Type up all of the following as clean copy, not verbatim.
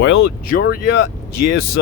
Well, Georgia just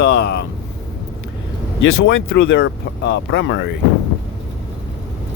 went through their primary,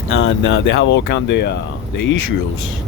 and they have all kind of the issues.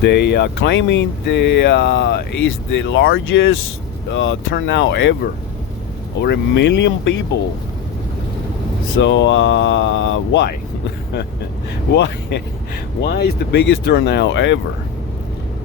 They are claiming is the largest turnout ever, over 1 million people. So why? Why is the biggest turnout ever?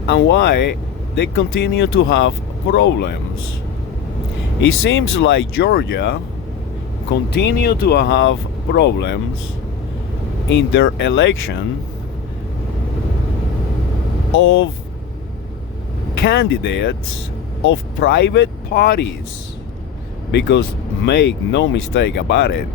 And why they continue to have problems? It seems like Georgia continue to have problems in their election of candidates of private parties, because make no mistake about it,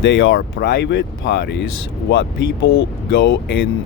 they are private parties. What people go and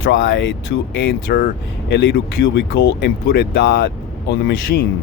try to enter a little cubicle and put a dot on the machine.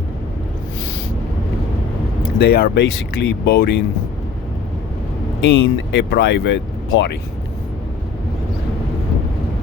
They are basically voting in a private party.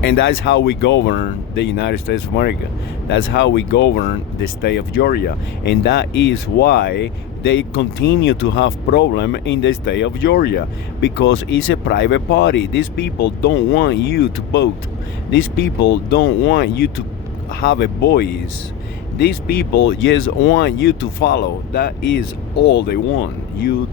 And that's how we govern the United States of America. That's how we govern the state of Georgia. And that is why they continue to have problem in the state of Georgia, because it's a private party. These people don't want you to vote. These people don't want you to have a voice. These people just want you to follow. That is all they want, you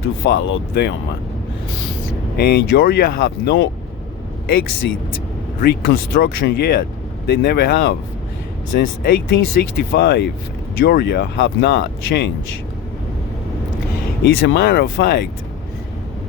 to follow them. And Georgia have no exit reconstruction yet. They never have. Since 1865, Georgia have not changed. As a matter of fact,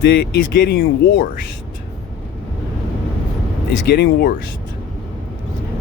it's getting worse. It's getting worse.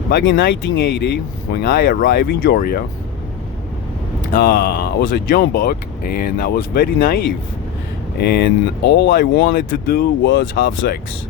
Back in 1980, when I arrived in Georgia, I was a young buck and I was very naive. And all I wanted to do was have sex.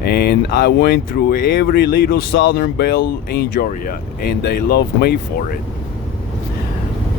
And I went through every little southern belle in Georgia, and they loved me for it.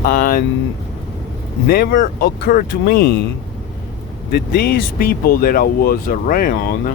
And never occurred to me that these people that I was around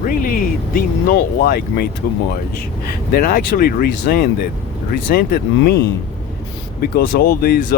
really did not like me too much. They actually resented me, because all these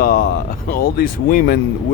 women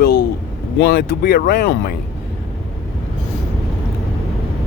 wanted to be around me.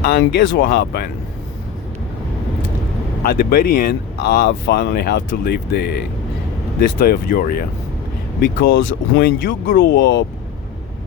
And guess what happened? At the very end, I finally had to leave the state of Georgia. Because when you grow up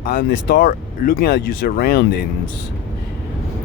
and start looking at your surroundings,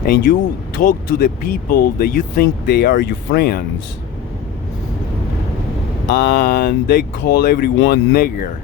and you talk to the people that you think they are your friends, and they call everyone nigger,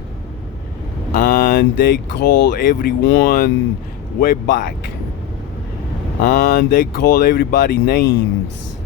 and they call everyone way back, and they call everybody names,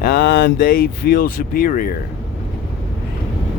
and they feel superior,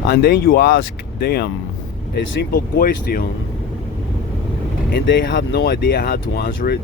and then you ask them a simple question and they have no idea how to answer it,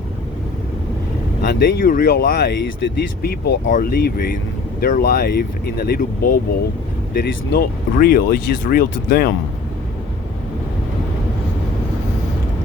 and then you realize that these people are living their life in a little bubble that is not real. It's just real to them,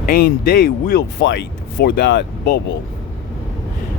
and they will fight for that bubble.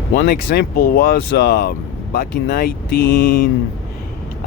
One example was back in I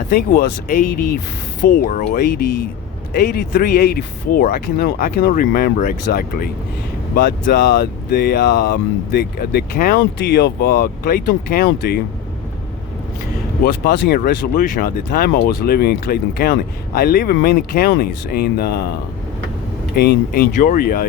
think it was 84 or 83, 84. I cannot remember exactly. But the county of Clayton County was passing a resolution. At the time I was living in Clayton County. I live in many counties in Georgia.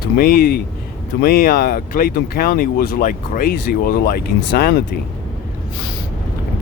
To me, Clayton County was like crazy. It was like insanity.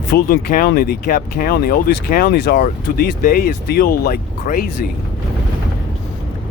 Fulton County, DeKalb County, all these counties are to this day still like crazy.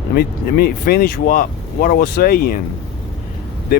Let me finish what I was saying. They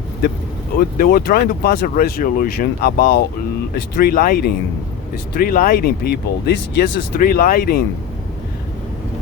were trying to pass a resolution about street lighting. Street lighting, people. This is just street lighting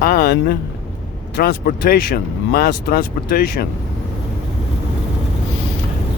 and transportation, mass transportation.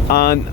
And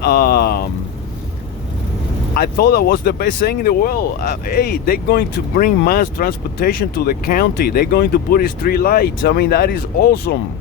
I thought that was the best thing in the world. Hey, they're going to bring mass transportation to the county. They're going to put street lights. I mean, that is awesome.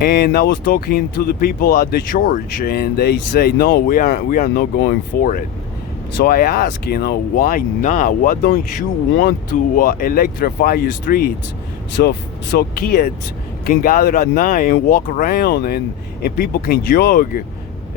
And I was talking to the people at the church, and they say, no, we are not going for it. So I ask, why not? Why don't you want to electrify your streets so kids can gather at night and walk around, and people can jog,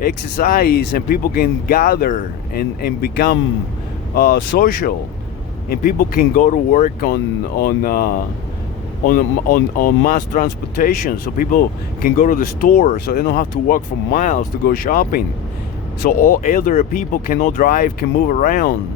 exercise, and people can gather and become social, and people can go to work on mass transportation, so people can go to the store, so they don't have to walk for miles to go shopping. So all elderly people cannot drive, can move around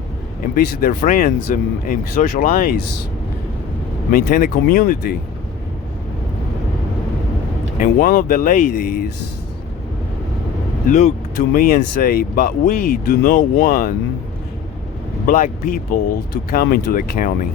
and visit their friends and socialize, maintain a community. And one of the ladies looked to me and say, but we do not want black people to come into the county.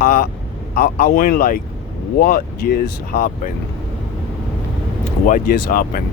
I went like, what just happened? What just happened?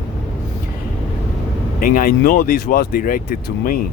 And I know this was directed to me,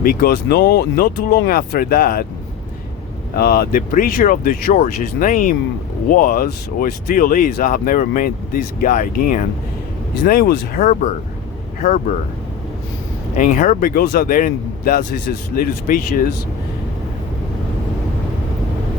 because not too long after that, the preacher of the church, his name was, or still is, I have never met this guy again, his name was Herbert. And Herbert goes out there and does his little speeches,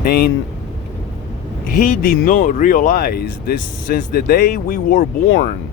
and he did not realize this. Since the day we were born,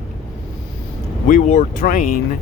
we were trained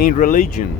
in religion,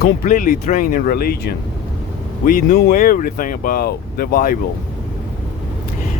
completely trained in religion. We knew everything about the Bible.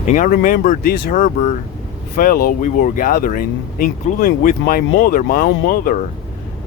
And I remember this Herbert fellow, we were gathering, including with my mother, my own mother,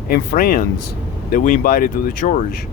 and friends that we invited to the church.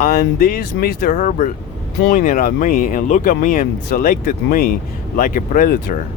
And this Mr. Herbert pointed at me and looked at me and selected me like a predator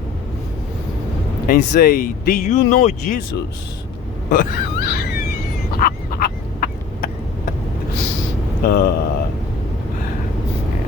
and say, do you know Jesus?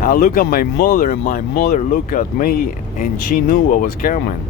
I look at my mother, and my mother looked at me, and she knew what was coming.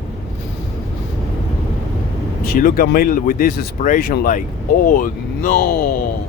She looked at me with this expression like, oh no,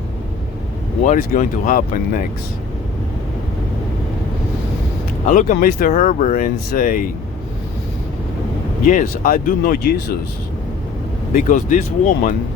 what is going to happen next? I look at Mr. Herbert and say, yes, I do know Jesus, because this woman,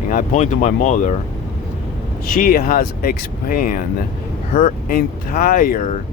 and I point to my mother, she has expanded her entire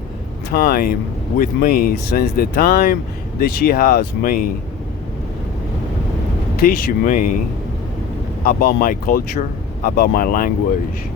time with me since the time that she has me, teaching me about my culture, about my language,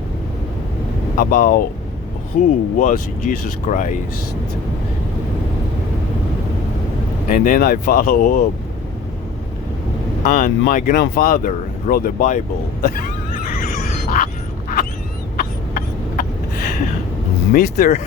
about who was Jesus Christ. And then I follow up, and my grandfather wrote the Bible. Mr.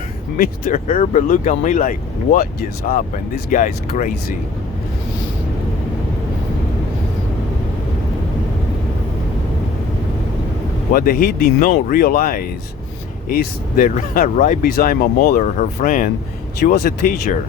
Herbert looked at me like, what just happened? This guy's crazy. What he did not realize is that right beside my mother, her friend, she was a teacher,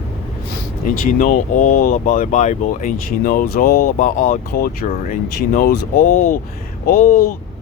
and she knows all about the Bible, and she knows all about our culture, and she knows all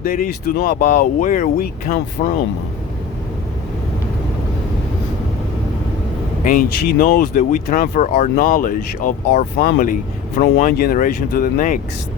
there is to know about where we come from. And she knows that we transfer our knowledge of our family from one generation to the next.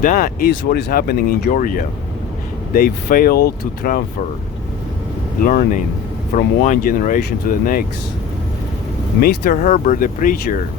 That is what is happening in Georgia. They fail to transfer learning from one generation to the next. Mr. Herbert, the preacher,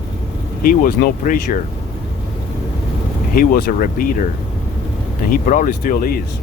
he was no preacher. He was a repeater, and he probably still is.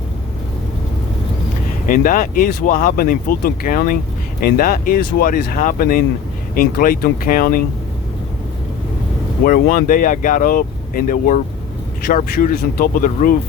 And that is what happened in Fulton County, and that is what is happening in Clayton County, where one day I got up and there were sharpshooters on top of the roof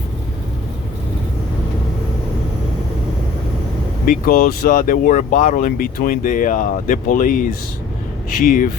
because there were a battle in between the police chief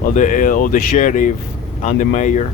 or the sheriff and the mayor.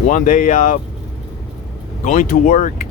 One day going to work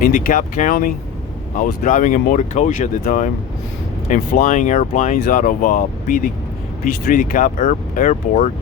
in DeKalb County, I was driving a motor coach at the time and flying airplanes out of Peachtree DeKalb Airport,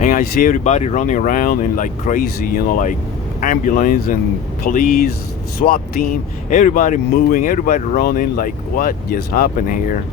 and I see everybody running around and like crazy, like ambulance and police, SWAT team, everybody moving, everybody running, like what just happened here?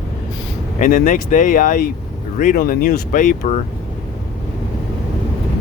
And the next day I read on the newspaper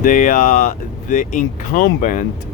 the incumbent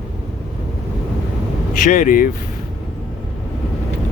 sheriff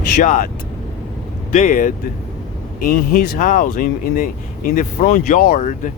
shot dead in his house, in the front yard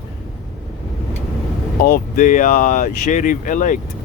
of the sheriff elect.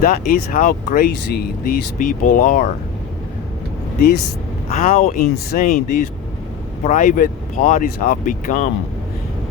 That is how crazy these people are. This how insane these private parties have become.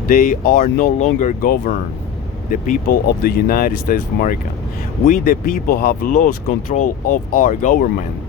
They are no longer governed the people of the United States of America. We the people have lost control of our government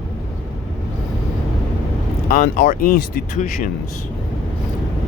and our institutions.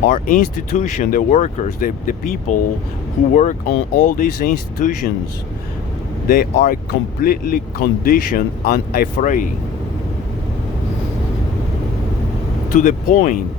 Our institution, the workers, the people who work on all these institutions, they are completely conditioned and afraid, to the point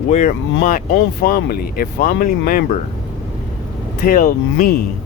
where my own family, a family member, tell me,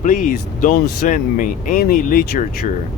please don't send me any literature,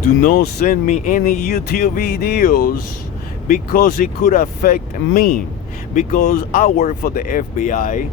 do not send me any YouTube videos, because it could affect me, because I work for the FBI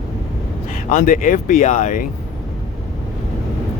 and the FBI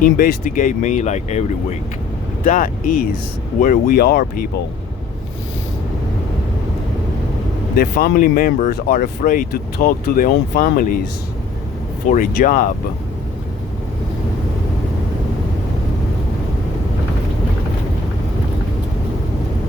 investigate me like every week. That is where we are, people. The family members are afraid to talk to their own families for a job.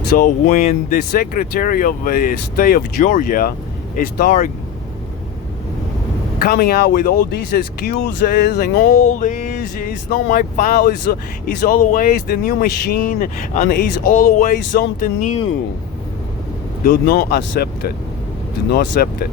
So when the Secretary of State of Georgia start coming out with all these excuses and all this, it's not my fault, it's always the new machine and it's always something new. Do not accept it. Do not accept it.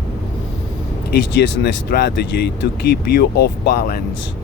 It's just a strategy to keep you off balance.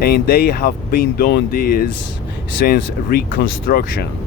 And they have been doing this since Reconstruction.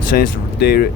Since the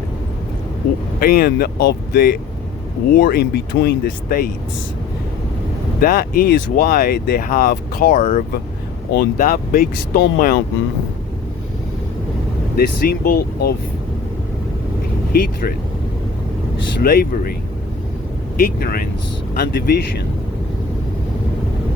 end of the war in between the states. That is why they have carved on that big stone mountain the symbol of hatred, slavery, ignorance, and division.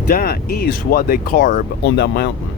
That is what they carved on that mountain.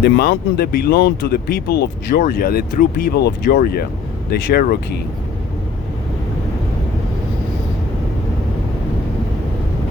The mountain that belonged to the people of Georgia, the true people of Georgia, the Cherokee.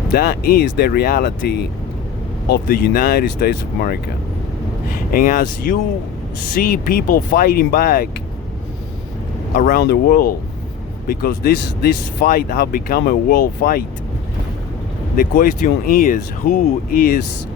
That is the reality of the United States of America. And as you see people fighting back around the world, because this fight have become a world fight, the question is, who is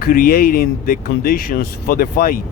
creating the conditions for the fight?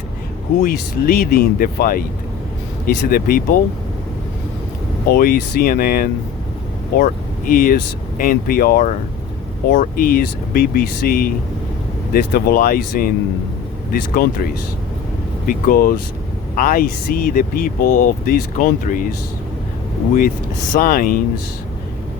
Who is leading the fight? Is it the people, or is CNN, or is NPR, or is BBC destabilizing these countries? Because I see the people of these countries with signs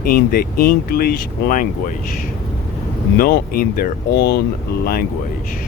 in the English language, not in their own language.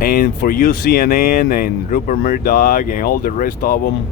And for you CNN and Rupert Murdoch and all the rest of them,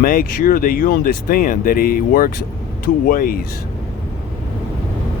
make sure that you understand that it works two ways.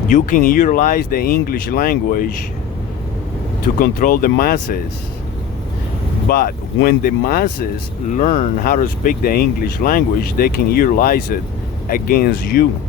You can utilize the English language to control the masses, but when the masses learn how to speak the English language, they can utilize it against you.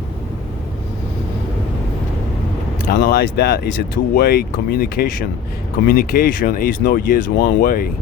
Analyze that. It's a two-way communication. Communication is not just one way.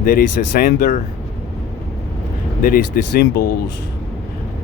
There is a sender, there is the symbols,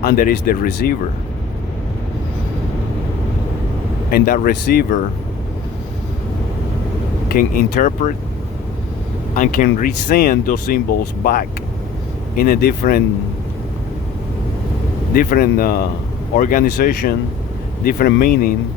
and there is the receiver. And that receiver can interpret and can resend those symbols back in a different organization, different meaning,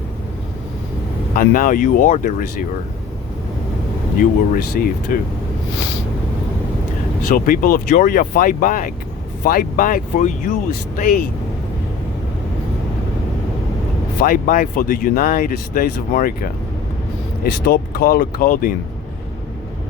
and now you are the receiver. You will receive too. So people of Georgia, fight back for you state. Fight back for the United States of America. Stop color coding.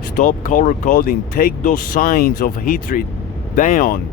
Stop color coding. Take those signs of hatred down.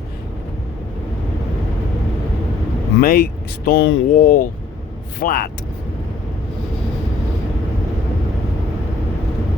Make Stonewall flat.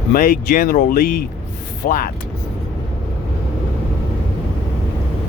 Make General Lee flat.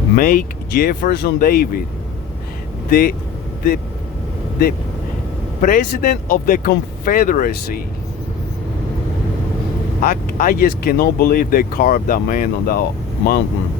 Make Jefferson Davis the president of the Confederacy. I just cannot believe they carved that man on that mountain.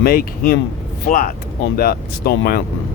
Make him flat on that stone mountain.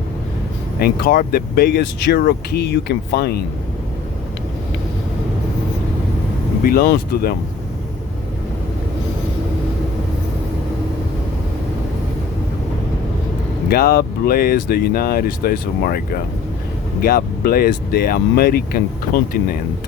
And carve the biggest Cherokee you can find. It belongs to them. God bless the United States of America. God bless the American continent.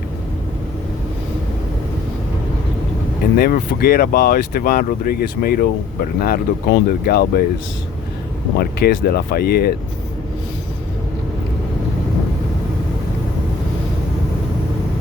And never forget about Esteban Rodriguez Mero, Bernardo Conde Galvez, Marquez de Lafayette,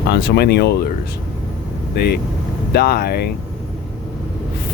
and so many others. They died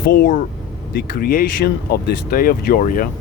for the creation of the state of Georgia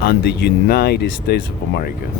and the United States of America.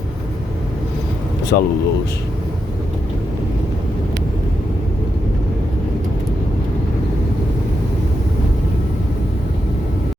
Saludos.